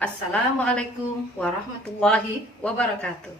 Assalamualaikum warahmatullahi wabarakatuh.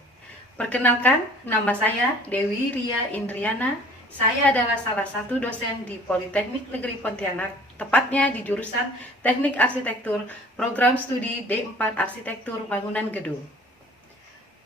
Perkenalkan, nama saya Dewi Ria Indriana. Saya adalah salah satu dosen di Politeknik Negeri Pontianak, tepatnya di jurusan Teknik Arsitektur, program studi D4 Arsitektur Bangunan Gedung.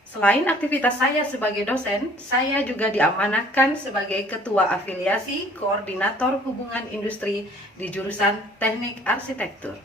Selain aktivitas saya sebagai dosen, saya juga diamanahkan sebagai Ketua Afiliasi Koordinator Hubungan Industri di jurusan Teknik Arsitektur.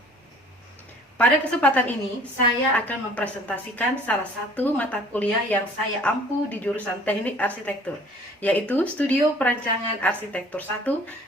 Pada kesempatan ini, saya akan mempresentasikan salah satu mata kuliah yang saya ampu di jurusan Teknik Arsitektur, yaitu Studio Perancangan Arsitektur 1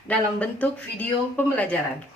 dalam bentuk video pembelajaran.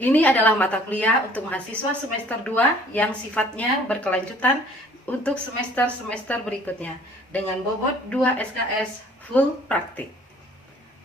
Ini adalah mata kuliah untuk mahasiswa semester 2 yang sifatnya berkelanjutan untuk semester-semester berikutnya, dengan bobot 2 SKS full praktik.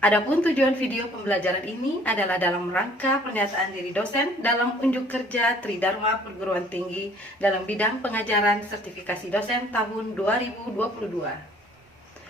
Adapun tujuan video pembelajaran ini adalah dalam rangka pernyataan diri dosen dalam unjuk kerja Tridharma Perguruan Tinggi dalam bidang pengajaran sertifikasi dosen tahun 2022.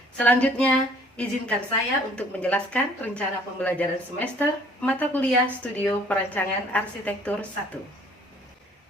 Selanjutnya, izinkan saya untuk menjelaskan rencana pembelajaran semester mata kuliah Studio Perancangan Arsitektur 1.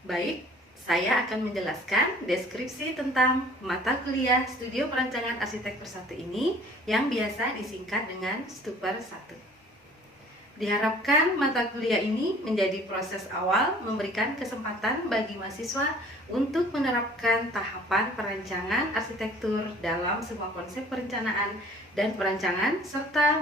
Baik, saya akan menjelaskan deskripsi tentang mata kuliah Studio Perancangan Arsitektur 1 ini yang biasa disingkat dengan Stuper 1. Diharapkan mata kuliah ini menjadi proses awal memberikan kesempatan bagi mahasiswa untuk menerapkan tahapan perancangan arsitektur dalam sebuah konsep perencanaan dan perancangan serta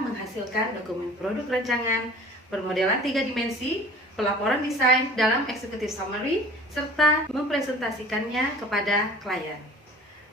menghasilkan dokumen produk rancangan, permodelan 3 dimensi, pelaporan desain dalam executive summary, serta mempresentasikannya kepada klien.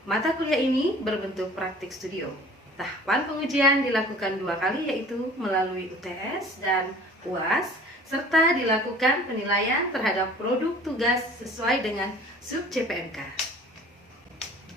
Mata kuliah ini berbentuk praktik studio. Tahapan pengujian dilakukan 2 kali, yaitu melalui UTS dan UAS, serta dilakukan penilaian terhadap produk tugas sesuai dengan sub CPNK.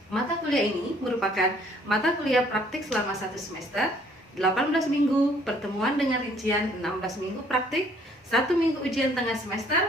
Mata kuliah ini merupakan mata kuliah praktik selama 1 semester, 18 minggu pertemuan dengan rincian 16 minggu praktik, 1 minggu ujian tengah semester,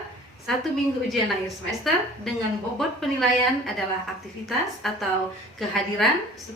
1 minggu ujian akhir semester, dengan bobot penilaian adalah aktivitas atau kehadiran 10%,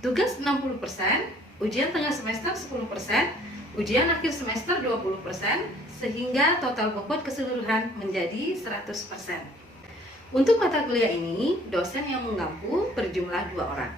tugas 60%, ujian tengah semester 10%, ujian akhir semester 20%, sehingga total bobot keseluruhan menjadi 100%. Untuk mata kuliah ini, dosen yang mengampu berjumlah 2 orang.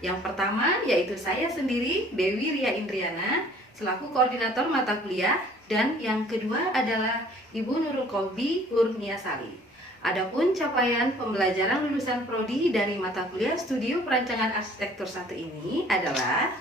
Yang pertama yaitu saya sendiri, Dewi Ria Indriana, selaku koordinator mata kuliah, dan yang kedua adalah Ibu Nurul Kolbi Urniasari. Adapun capaian pembelajaran lulusan prodi dari mata kuliah Studio Perancangan Arsitektur 1 ini adalah: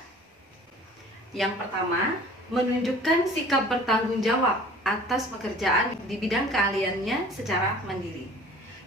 yang pertama, menunjukkan sikap bertanggung jawab atas pekerjaan di bidang keahliannya secara mandiri.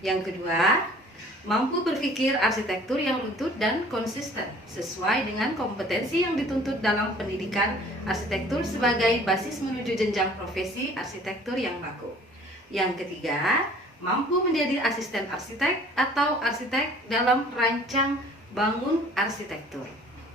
Yang kedua, mampu berpikir arsitektur yang lutut dan konsisten sesuai dengan kompetensi yang dituntut dalam pendidikan arsitektur sebagai basis menuju jenjang profesi arsitektur yang laku. Yang ketiga, mampu menjadi asisten arsitek atau arsitek dalam rancang bangun arsitektur.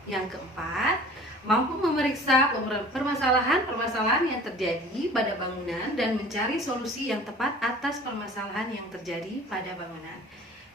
Yang keempat, mampu memeriksa permasalahan-permasalahan yang terjadi pada bangunan dan mencari solusi yang tepat atas permasalahan yang terjadi pada bangunan.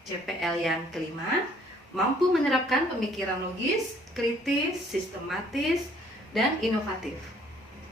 CPL yang kelima, mampu menerapkan pemikiran logis, kritis, sistematis, dan inovatif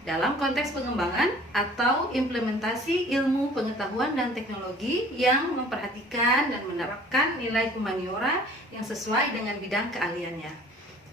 dalam konteks pengembangan atau implementasi ilmu pengetahuan dan teknologi yang memperhatikan dan menerapkan nilai humaniora yang sesuai dengan bidang keahliannya.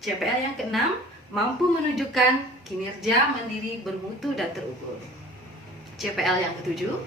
CPL yang keenam, mampu menunjukkan kinerja mandiri bermutu dan terukur. CPL yang ketujuh,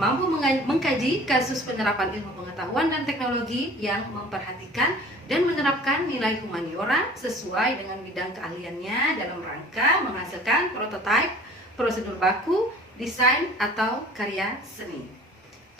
mampu mengkaji kasus penerapan ilmu pengetahuan dan teknologi yang memperhatikan dan menerapkan nilai humaniora sesuai dengan bidang keahliannya dalam rangka menghasilkan prototipe, prosedur baku, desain, atau karya seni.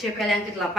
CPL yang ke-8,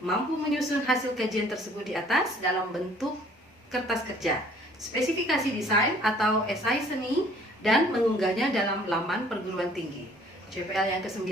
mampu menyusun hasil kajian tersebut di atas dalam bentuk kertas kerja, spesifikasi desain atau esai seni, dan mengunggahnya dalam laman perguruan tinggi. CPL yang ke-9,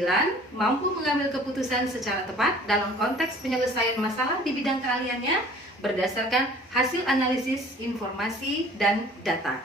mampu mengambil keputusan secara tepat dalam konteks penyelesaian masalah di bidang keahliannya berdasarkan hasil analisis informasi dan data.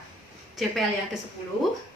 CPL yang ke-10,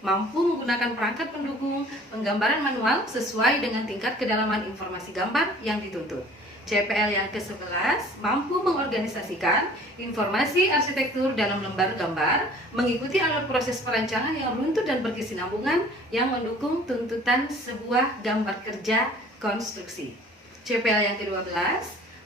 mampu menggunakan perangkat pendukung penggambaran manual sesuai dengan tingkat kedalaman informasi gambar yang dituntut. CPL yang ke-11 mampu mengorganisasikan informasi arsitektur dalam lembar gambar, mengikuti alur proses perancangan yang runtut dan berkesinambungan yang mendukung tuntutan sebuah gambar kerja konstruksi. CPL yang ke-12,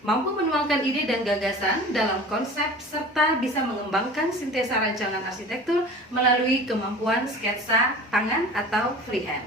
mampu menuangkan ide dan gagasan dalam konsep serta bisa mengembangkan sintesa rancangan arsitektur melalui kemampuan sketsa tangan atau freehand.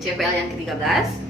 CPL yang ke-13,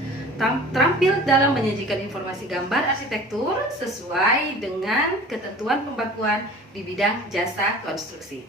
terampil dalam menyajikan informasi gambar arsitektur sesuai dengan ketentuan pembakuan di bidang jasa konstruksi.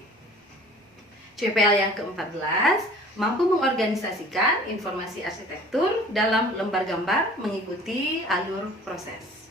CPL yang ke-14, mampu mengorganisasikan informasi arsitektur dalam lembar gambar mengikuti alur proses.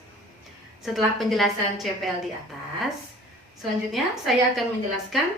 Setelah penjelasan CPL di atas, selanjutnya saya akan menjelaskan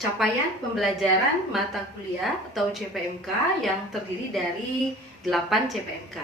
capaian pembelajaran mata kuliah atau CPMK yang terdiri dari 8 CPMK,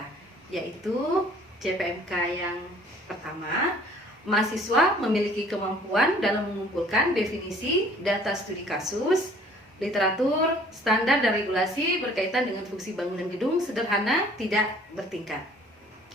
yaitu CPMK yang pertama, mahasiswa memiliki kemampuan dalam mengumpulkan definisi, data studi kasus, literatur, standar dan regulasi berkaitan dengan fungsi bangunan gedung sederhana tidak bertingkat.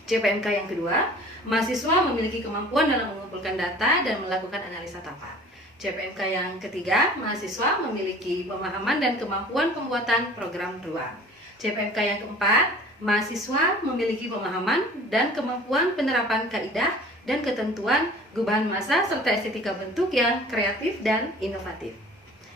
CPMK yang kedua, mahasiswa memiliki kemampuan dalam mengumpulkan data dan melakukan analisa tapak. CPMK yang ketiga, mahasiswa memiliki pemahaman dan kemampuan pembuatan program ruang. CPMK yang keempat, mahasiswa memiliki pemahaman dan kemampuan penerapan kaidah dan ketentuan gubahan massa serta estetika bentuk yang kreatif dan inovatif.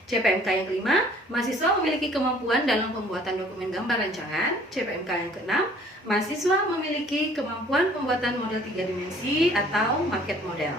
CPMK yang kelima, mahasiswa memiliki kemampuan dalam pembuatan dokumen gambar rancangan. CPMK yang keenam, mahasiswa memiliki kemampuan pembuatan model 3 dimensi atau maket model.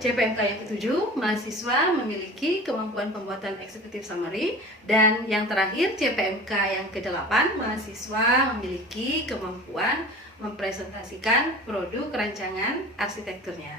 CPMK yang ketujuh, mahasiswa memiliki kemampuan pembuatan executive summary. Dan yang terakhir, CPMK yang ke-8, mahasiswa memiliki kemampuan mempresentasikan produk rancangan arsitekturnya.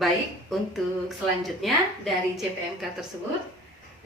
Baik, untuk selanjutnya dari CPMK tersebut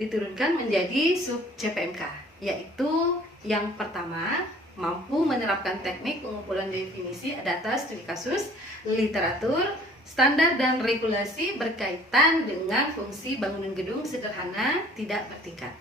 diturunkan menjadi sub CPMK, yaitu yang pertama, mampu menerapkan teknik pengumpulan definisi data studi kasus, literatur, standar dan regulasi berkaitan dengan fungsi bangunan gedung sederhana tidak bertingkat.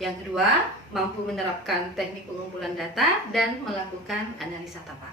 Yang kedua, mampu menerapkan teknik pengumpulan data dan melakukan analisa tapak.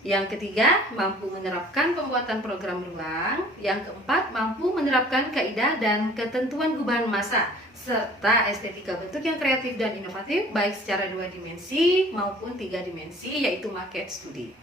Yang ketiga, mampu menerapkan pembuatan program ruang. Yang keempat, mampu menerapkan kaidah dan ketentuan gubahan massa serta estetika bentuk yang kreatif dan inovatif baik secara 2 dimensi maupun 3 dimensi, yaitu maket studi.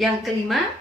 Yang kelima,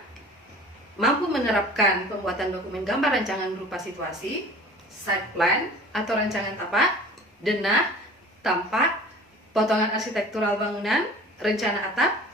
mampu menerapkan pembuatan dokumen gambar rancangan berupa situasi, site plan atau rancangan tapak, denah, tampak, potongan arsitektural bangunan, rencana atap,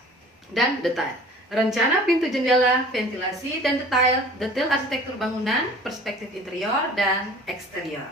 dan detail. Rencana pintu jendela, ventilasi, dan detail arsitektur bangunan, perspektif interior dan eksterior.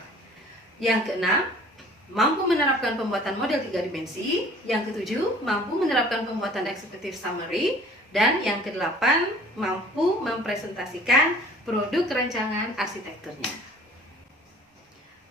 Yang keenam, mampu menerapkan pembuatan model 3 dimensi. Yang ketujuh, mampu menerapkan pembuatan executive summary. Dan yang kedelapan, mampu mempresentasikan produk rancangan arsitekturnya.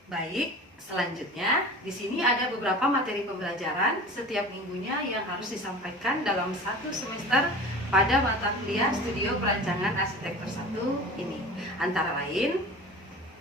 Baik, selanjutnya di sini ada beberapa materi pembelajaran setiap minggunya yang harus disampaikan dalam satu semester pada mata kuliah Studio Perancangan Arsitektur 1 ini. Antara lain,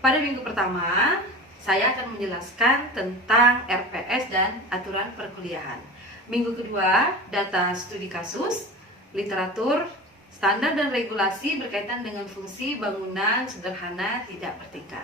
pada minggu pertama saya akan menjelaskan tentang RPS dan aturan perkuliahan. Minggu kedua, data studi kasus, literatur, standar dan regulasi berkaitan dengan fungsi bangunan sederhana tidak bertingkat.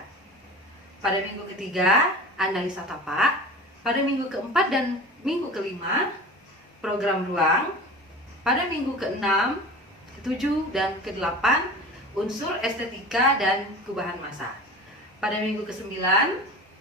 Pada minggu ketiga, analisa tapak. Pada minggu keempat dan minggu kelima, program ruang. Pada minggu keenam, ketujuh dan kedelapan, unsur estetika dan gubahan massa. Pada minggu ke-9,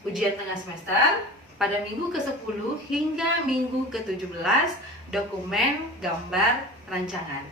ujian tengah semester. Pada minggu ke-10 hingga minggu ke-17, dokumen gambar rancangan.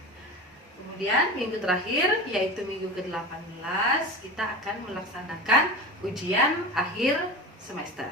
Kemudian minggu terakhir, yaitu minggu ke-18, kita akan melaksanakan ujian akhir semester.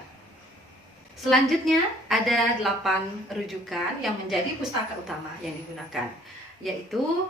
Selanjutnya ada 8 rujukan yang menjadi pustaka utama yang digunakan, yaitu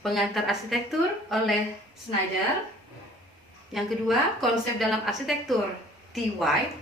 Pengantar Arsitektur oleh Snyder. Yang kedua, Konsep dalam Arsitektur T. White.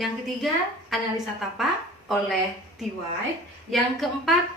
Yang ketiga, Analisa Tapak oleh T. White. Yang keempat,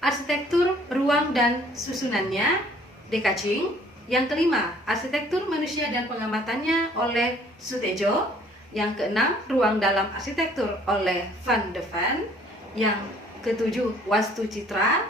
Arsitektur Ruang dan Susunannya D. Kaching. Yang kelima, Arsitektur Manusia dan Pengamatannya oleh Sutejo. Yang keenam, Ruang dalam Arsitektur oleh Van de Ven. Yang ketujuh, Wastu Citra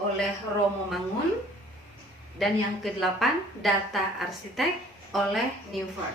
oleh Romo Mangun. Dan yang kedelapan, Data Arsitek oleh Newford.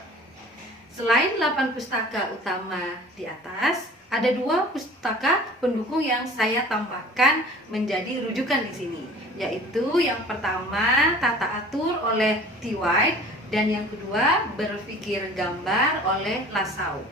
Selain 8 pustaka utama di atas, Ada 2 pustaka pendukung yang saya tambahkan menjadi rujukan di sini, yaitu yang pertama Tata Atur oleh T. White dan yang kedua Berpikir Gambar oleh Lassault.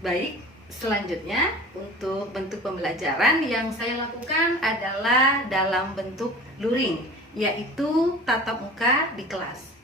Baik, selanjutnya untuk bentuk pembelajaran yang saya lakukan adalah dalam bentuk luring, yaitu tatap muka di kelas.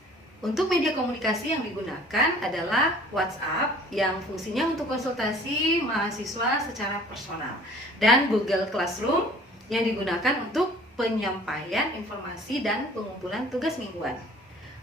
Untuk media komunikasi yang digunakan adalah WhatsApp yang fungsinya untuk konsultasi mahasiswa secara personal, dan Google Classroom yang digunakan untuk penyampaian informasi dan pengumpulan tugas mingguan.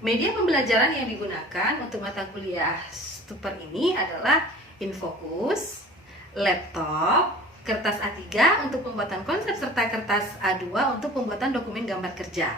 Media pembelajaran yang digunakan untuk mata kuliah super ini adalah Infocus, laptop, kertas A3 untuk pembuatan konsep serta kertas A2 untuk pembuatan dokumen gambar kerja.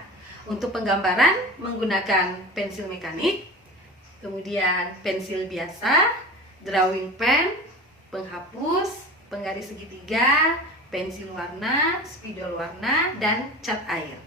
Untuk penggambaran menggunakan pensil mekanik, kemudian pensil biasa, drawing pen, penghapus, penggaris segitiga, pensil warna, spidol warna, dan cat air.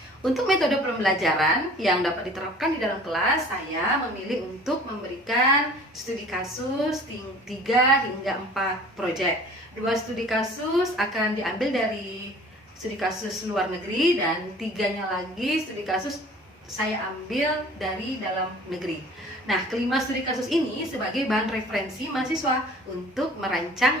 Untuk metode pembelajaran yang dapat diterapkan di dalam kelas, saya memilih untuk memberikan studi kasus 3 hingga 4 proyek. 2 studi kasus akan diambil dari studi kasus luar negeri, dan 3-nya lagi studi kasus saya ambil dari dalam negeri. Nah, kelima studi kasus ini sebagai bahan referensi mahasiswa untuk merancang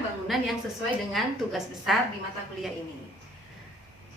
bangunan yang sesuai dengan tugas besar di mata kuliah ini.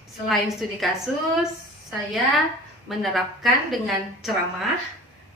Selain studi kasus, saya menerapkan dengan ceramah,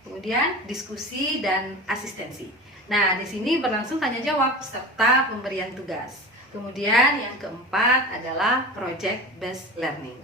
kemudian diskusi dan asistensi. Nah, di sini berlangsung tanya jawab serta pemberian tugas. Kemudian yang keempat adalah project based learning.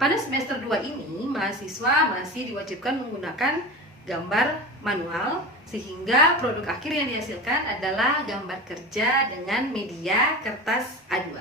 Pada semester 2 ini, mahasiswa masih diwajibkan menggunakan gambar manual, sehingga produk akhir yang dihasilkan adalah gambar kerja dengan media kertas A2.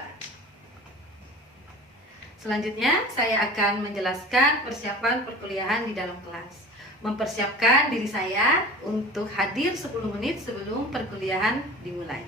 Selanjutnya, saya akan menjelaskan persiapan perkuliahan di dalam kelas. Mempersiapkan diri saya untuk hadir 10 menit sebelum perkuliahan dimulai.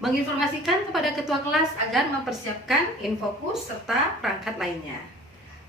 Menginformasikan kepada ketua kelas agar mempersiapkan Infocus serta perangkat lainnya.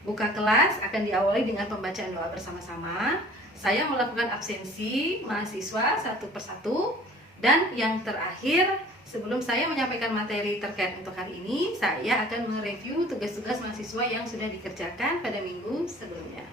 Buka kelas akan diawali dengan pembacaan doa bersama-sama. Saya melakukan absensi mahasiswa satu persatu. Dan yang terakhir, sebelum saya menyampaikan materi terkait untuk hari ini, saya akan mereview tugas-tugas mahasiswa yang sudah dikerjakan pada minggu sebelumnya.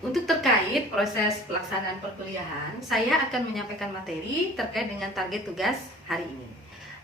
Untuk terkait proses pelaksanaan perkuliahan, saya akan menyampaikan materi terkait dengan target tugas hari ini.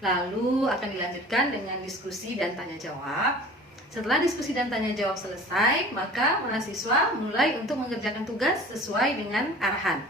Lalu akan dilanjutkan dengan diskusi dan tanya jawab. Setelah diskusi dan tanya jawab selesai, maka mahasiswa mulai untuk mengerjakan tugas sesuai dengan arahan.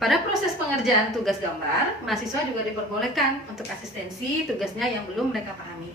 Pada proses pengerjaan tugas gambar, mahasiswa juga diperbolehkan untuk asistensi tugasnya yang belum mereka pahami.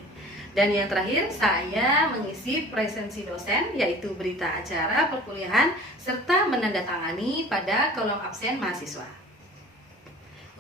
Dan yang terakhir, saya mengisi presensi dosen, yaitu berita acara perkuliahan, serta menandatangani pada kolom absen mahasiswa.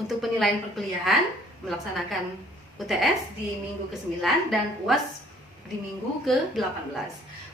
Untuk penilaian perkuliahan, melaksanakan UTS di minggu ke-9 dan UAS di minggu ke-18.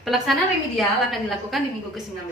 Pelaksanaan remedial akan dilakukan di minggu ke-19.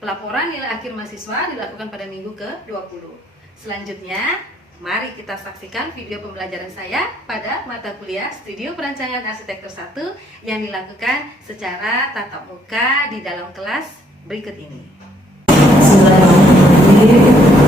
Pelaporan nilai akhir mahasiswa dilakukan pada minggu ke-20. Selanjutnya, mari kita saksikan video pembelajaran saya pada mata kuliah Studio Perancangan Arsitektur 1 yang dilakukan secara tatap muka di dalam kelas berikut ini.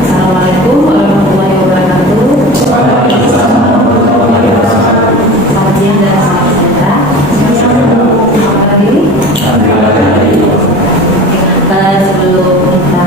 Assalamualaikum warahmatullahi wabarakatuh. Selamat siang dan selamat sejahtera. Sebelum kita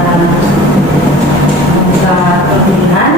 membuka perkuliahan,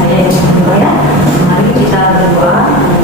saya ingin berdoa ya. Mari kita berdoa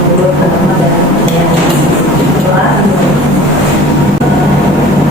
menurut agama dan saya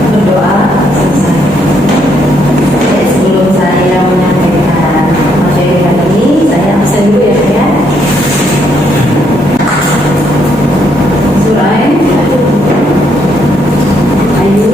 berdoa selesai. Sebelum saya menyampaikan materi hari ini, saya absen dulu ya. Surai, Ayu,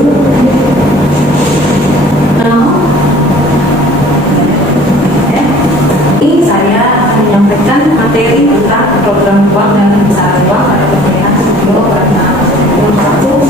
ini saya menyampaikan materi tentang program uang dan besaran uang pada perkuliahan studio perancangan arsitektur 1.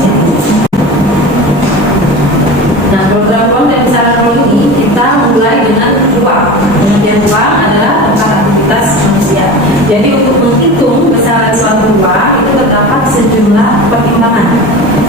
Nah, program uang dan besaran uang ini kita mulai dengan uang. Pengertian uang adalah tempat aktivitas manusia. Jadi untuk menghitung besaran suatu uang itu terdapat sejumlah pertimbangan.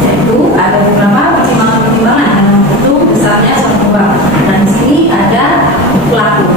Yaitu ada beberapa pertimbangan yang menghitung besarnya suatu uang. Nah, di sini ada pelaku.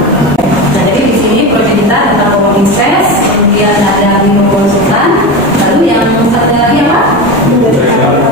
Nah, jadi di sini proyek kita tentang komoditi tadi konsultan. Lalu yang satu lagi apa?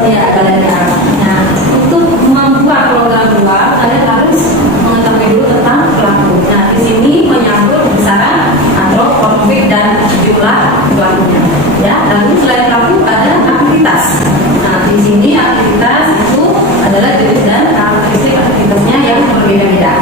Ya, galeri. Nah, untuk membuat program 2, kalian harus mengetahui dulu tentang pelaku. Nah, di sini menyangkut besaran atau konflik dan jumlah pelakunya. Ya, lalu selain pelaku ada aktivitas. Nah, di sini aktivitas itu adalah jenis dan karakteristik aktivitasnya yang berbeda-beda.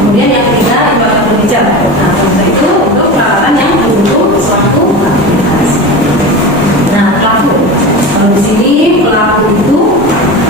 Kemudian yang ketiga itu akan berbicara. Nah, untuk itu untuk peralatan yang mendukung suatu aktivitas. Nah, pelaku. Kalau di sini pelaku itu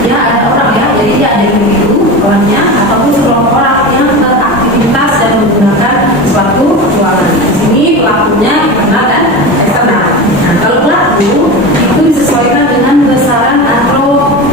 ya ada orang ya, jadi dia ada individu orangnya ataupun sekelompok orang yang beraktivitas dan menggunakan suatu ruangan. Di sini pelakunya internal dan eksternal. Nah, kalau pelaku itu disesuaikan dengan besaran atau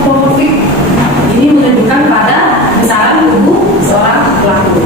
konflik. Ini menunjukkan pada besaran tubuh seorang pelaku.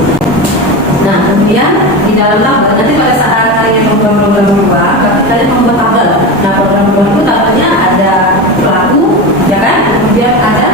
Nah, kemudian di dalam tabel nanti pada saat kalian program-program berubah, kalian membuat tabel. Nah, program-program itu tabelnya ada pelaku, ya kan? Kemudian ada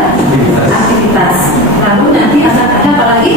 aktivitas. Lalu nanti akan ada apa lagi?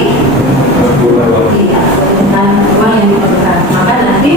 Iya, dengan uang yang diperlukan. Maka nanti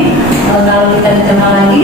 kalau kita diterima lagi,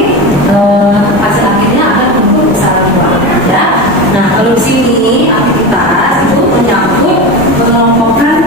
hasil akhirnya akan untuk besaran uang. Ya. Nah, kalau di sini aktivitas itu menyangkut mengelompokkan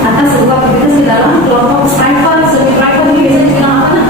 atas sebuah aktivitas di dalam kelompok private, semi private ini biasanya dibilang apa?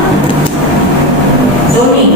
Zoning.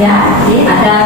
Ya, jadi ada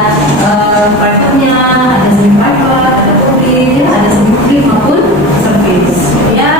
private-nya, ada semi private, ada publik, ya, ada semi publik maupun service. Kemudian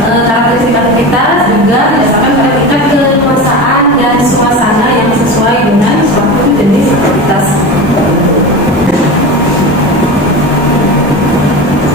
karakteristik aktivitas juga berdasarkan pada tingkat keluasaan dan suasana yang sesuai dengan suatu jenis aktivitas.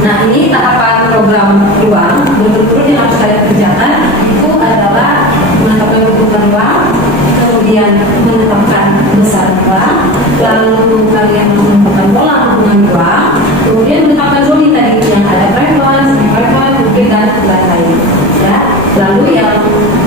Nah, ini tahapan program ruang berturut-turut yang harus kalian kerjakan itu adalah menetapkan hubungan ruang, kemudian menetapkan besaran ruang, lalu kalian menetapkan pola hubungan ruang, kemudian menetapkan zona tadi yang ada private, semi-private, publik dan lain-lain. Ya, lalu yang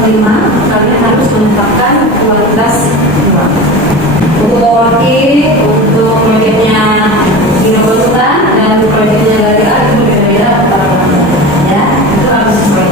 kelima kalian harus menetapkan kualitas ruang. Untuk working, untuk proyeknya Bina Konsultan dan proyeknya dari A itu berbeda-beda antara ya, itu harus sesuai.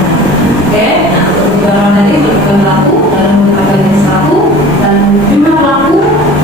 Oke, nah untuk beberapa tadi menentukan pelaku, lalu menetapkan jenis pelaku, dan jumlah pelaku,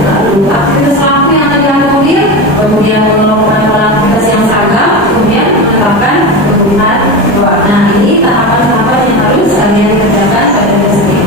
lalu aktivitas pelaku yang akan diakomodir, kemudian mengelompokkan pola aktivitas yang seragam, kemudian menetapkan kebutuhan ruang. Nah, ini tahapan-tahapan yang harus kalian kerjakan pada dasar ini.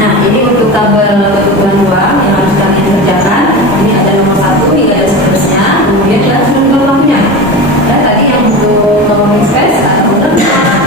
Nah, ini untuk tabel kebutuhan ruang yang harus kalian kerjakan. Ini ada nomor 1 hingga ada seterusnya. Kemudian kita harus menentukan pelakunya. Ya, tadi yang untuk ngomongin space ada owner,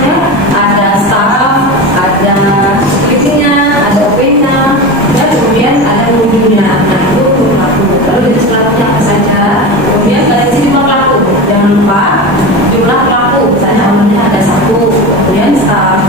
ya, ada staff, ada security-nya, ada OP-nya, ya, kemudian ada pengunjungnya. Nah, itu untuk pelaku. Lalu jenis pelakunya apa saja. Kemudian dari sini jumlah pelaku. Jangan lupa jumlah pelaku. Misalnya ownernya ada 1, kemudian staff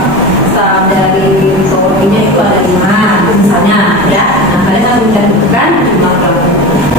dari co-working-nya itu ada 5 misalnya, ya. Nah, kalian harus menentukan jumlah pelaku.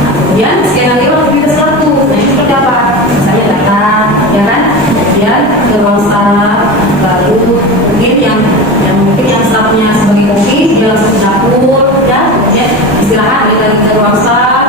Nah, kemudian skenario aktivitas pelaku. Nah, itu seperti apa? Misalnya datang, ya kan? Kemudian ke ruang staff, lalu mungkin yang staffnya sebagai koki dia langsung ke dapur, ya. Kemudian istirahat, balik lagi ke ruang staff,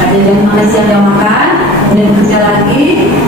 ada jam makan siang dia makan, kemudian kerja lagi,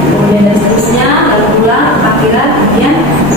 kemudian dan seterusnya, lalu pulang, akhirat, kemudian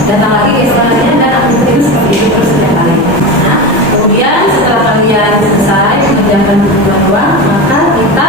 datang lagi ke sekolahnya dan aktivitas seperti itu terus setiap hari. Nah, kemudian setelah kalian selesai mengerjakan kebutuhan ruang, maka kita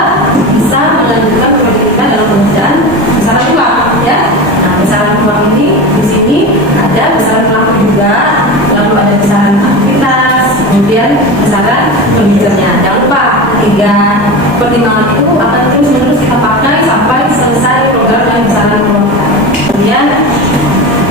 bisa melanjutkan proyek kita dalam pengerjaan besaran ruang, ya. Nah, besaran ruang ini di sini ada besaran pelaku juga, lalu ada besaran aktivitas, kemudian besaran pembicaranya. Jangan lupa 3 pertimbangan itu akan terus-menerus kita pakai sampai selesai program yang besaran ruang. Kemudian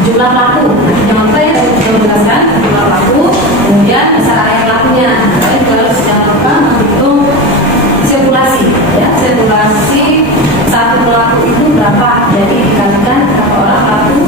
jumlah pelaku, jangan lupa ya, saya menjelaskan jumlah pelaku, kemudian besar area pelakunya. Kalian juga harus jangan lupa menghitung sirkulasi, ya, sirkulasi satu pelaku itu berapa, jadi dikalikan berapa orang pelaku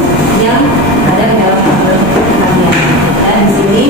yang ada di dalam tabel kalian. Dan di sini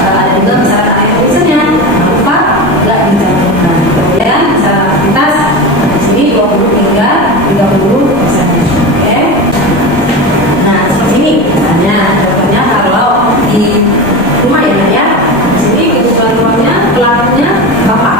ada juga besar area tulisannya, jangan lupa nggak dicantumkan. Kemudian besar aktivitas di sini 20 hingga 30%. Oke. Nah, seperti ini misalnya contohnya kalau di rumah ya, di sini kebutuhan ruangnya pelakunya bapak,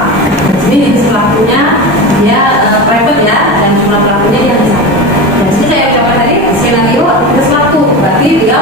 di sini jenis pelakunya dia private ya, dan jumlah pelakunya yang besar. Dan di sini saya ucapkan tadi skenario aktivitas pelaku, berarti dia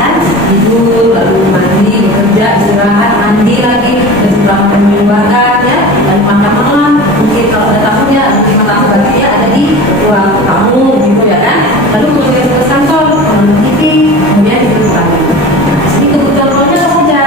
kan tidur lalu mandi, bekerja, istirahat, mandi lagi, dan pulang ke keluarga, ya, dan makan malam. Mungkin kalau ada tamunya, mungkin tamu baginya ada di ruang tamu, gitu ya kan. Lalu kemudian ke kantor, menonton TV, kemudian tidur lagi. Nah, sini kebutuhan rohnya apa saja,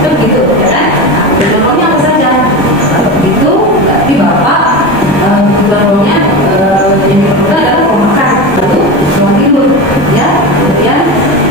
kan gitu, ya kan. Nah, kebutuhan rohnya apa saja. Kalau begitu, berarti bapak kebutuhan rohnya yang kedua adalah ruang makan, lalu ruang tidur, ya, kemudian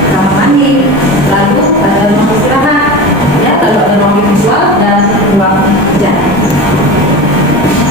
kamar mandi, lalu ada ruang istirahat, ya, lalu ada ruang visual dan ruang kerja.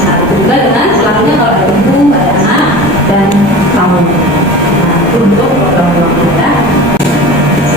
Nah, itu juga dengan pelakunya kalau ada ibu, ada anak, dan tamu. Nah, itu untuk program-program kita.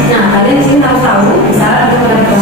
Nah, kalian di sini harus tahu, misalnya ada program.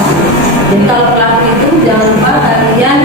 Jadi kalau pelaku itu jangan lupa kalian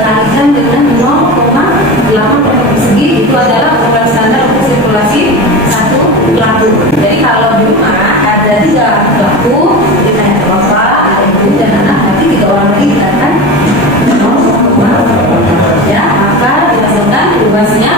kalikan dengan 0,8 meter persegi, itu adalah ukuran standar untuk sirkulasi satu pelaku. Jadi kalau di rumah ada 3 pelaku, dengan bapak, ada ibu dan anak, nanti 3 orang lagi dikatakan 0,8, ya, maka dihasilkan luasnya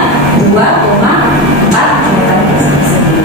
2,4 meter persegi.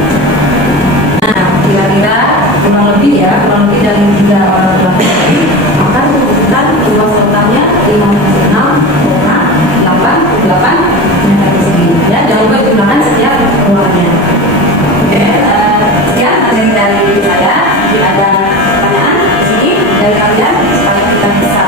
Nah, kira-kira kurang lebih dari 3 orang pelaku ini, maka tunjukkan luas totalnya 56,88 meter persegi. Ya, jangan lupa jumlahkan setiap ruangannya. Oke, sekian dari saya. Jika ada pertanyaan di sini dari kalian, supaya kita bisa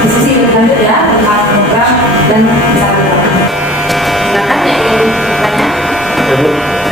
diskusi lebih lanjut ya tentang program dan cara berlaku. Silakan yang ingin bertanya.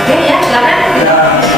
Oke ya, silakan.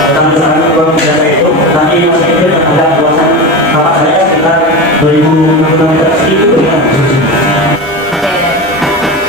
Tentang misalnya uang biasa itu, tadi masih itu terhadap luasan bapak saya sekitar 2.000 meter itu ya.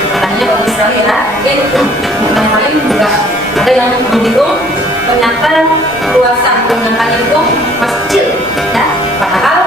Pertanyaannya bagus sekali ya. Mungkin yang lain juga ada yang menghitung, ternyata luasan yang itu masih kecil, ya. Padahal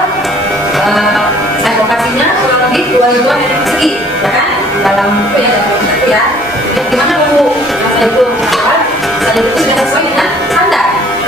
advokasinya kurang lebih 2.000 meter persegi, ya kan? Dalam itu ya, ya. Gimana Bu? Saya itu saya itu sudah sesuai dengan standar,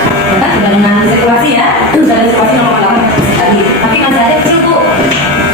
ya kan? Sudah dengan sirkulasi ya, sudah sirkulasi 0,8 meter persegi. Tapi masih ada kecil Bu,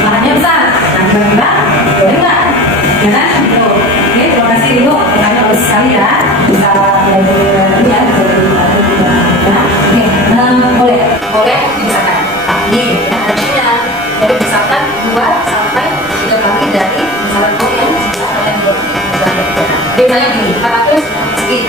lahannya besar. Nah, kira-kira boleh nggak? Ya kan? Gitu. Oke, terima kasih Ibu. Pertanyaan bagus sekali ya. Bisa belajar ya. Boleh misalkan. Tapi ya artinya dari misalkan 2 sampai 3 kali dari misalkan yang kalian buat. Jadi misalnya gini, 400 persegi.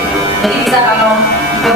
Jadi bisa kalau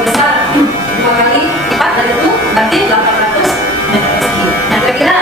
besar 2 kali lipat dari itu berarti 800 meter persegi. Nah, kira-kira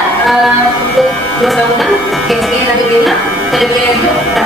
untuk luas bangunan kayak segini lagi gini, ada biaya itu berapa?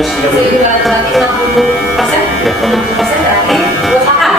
1.200 berarti 60%, 60% berarti luas lahan.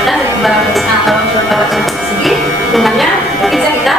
Dan barang tahun persegi, hitungannya berarti bisa kita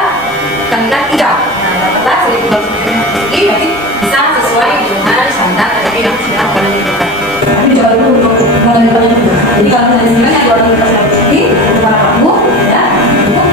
kalikan 3. Nah, dapatlah 1.200 persegi, berarti bisa sesuai dengan standar dari yang sudah kalian tentukan. Tapi coba dulu untuk menentukan itu. Jadi kalau dari sini kan 2.000 persegi, untuk para pelaku, ya, untuk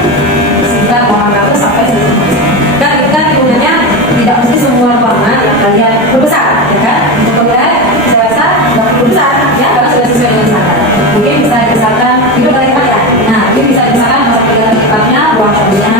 sekitar 800 sampai 1.000 persegi. Dan itu kan hitungannya tidak mesti semua ruangan yang kalian berbesar, ya kan? Untuk toilet, saya rasa tidak perlu besar, ya, karena sudah sesuai dengan standar. Mungkin bisa dibesarkan itu dari kalian. Nah, ini bisa dibesarkan masa kegiatan tempatnya, workshopnya,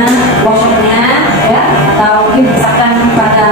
ya, atau mungkin dibesarkan pada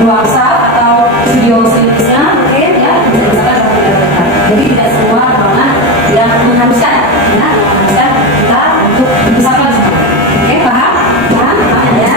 ruang staff atau studio service-nya, mungkin ya, bisa dibesarkan pada kegiatan. Jadi tidak semua ruangan yang mengharuskan, ya, mengharuskan kita untuk dibesarkan semua. Oke, paham? Paham ya?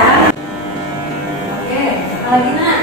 Oke, apa lagi nak?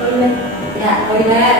Toilet. Ya, toilet.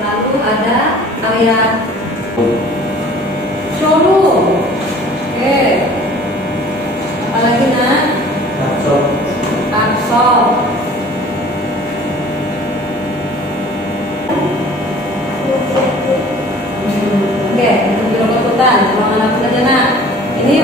Lalu ada area showroom. Oke. Apa lagi nak? Kapsul. Oke, untuk biro keputan, ruangan apa saja nak? Ini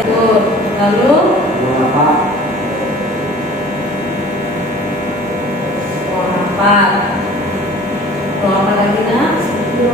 betul. Lalu ruang apa? Ruang apa lagi nak? Studio.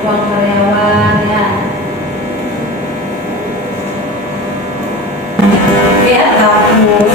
Ruang karyawan ya. Oke, dapur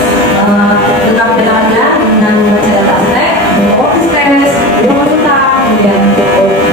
lengkap dengannya dengan membaca data stek, office space, ruang konsultan, kemudian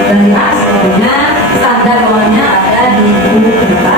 dan lihat semuanya standar ruangannya ada di buku kedua.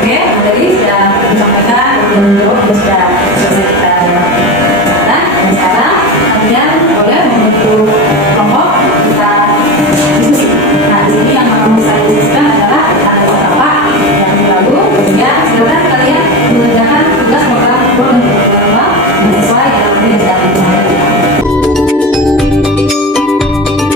Oke, tadi sudah disampaikan dan jawab sudah selesai kita catat. Dan sekarang kalian boleh membentuk kelompok kita diskusi.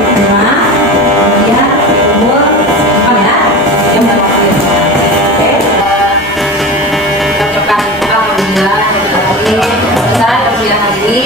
kemudian umur 8 ya, yang berlahir. Oke, kita ucapkan alhamdulillah selesai ujian hari ini.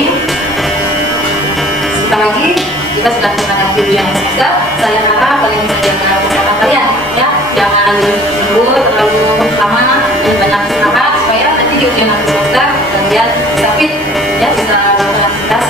Sebentar lagi kita sudah mengadakan ujian semester. Saya harap kalian bisa jaga kesehatan kalian ya, jangan libur terlalu lama dan banyak istirahat supaya nanti di ujian akhir semester kalian bisa fit ya, bisa beraktivitas.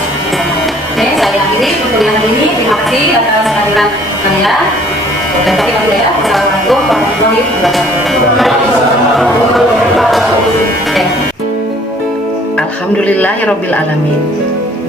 Oke, saya akhiri perkuliahan ini. Terima kasih atas kehadiran kalian. Dan tapi lagi ya, wassalamualaikum warahmatullahi wabarakatuh. Alhamdulillahirabbil alamin.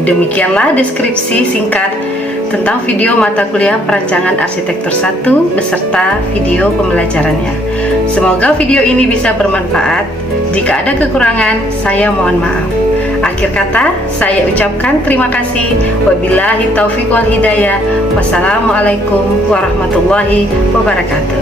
Demikianlah deskripsi singkat tentang video mata kuliah perancangan arsitektur 1 beserta video pembelajarannya. Semoga video ini bisa bermanfaat. Jika ada kekurangan, saya mohon maaf. Akhir kata, saya ucapkan terima kasih. Wabillahi taufiq wal hidayah. Wassalamualaikum warahmatullahi wabarakatuh.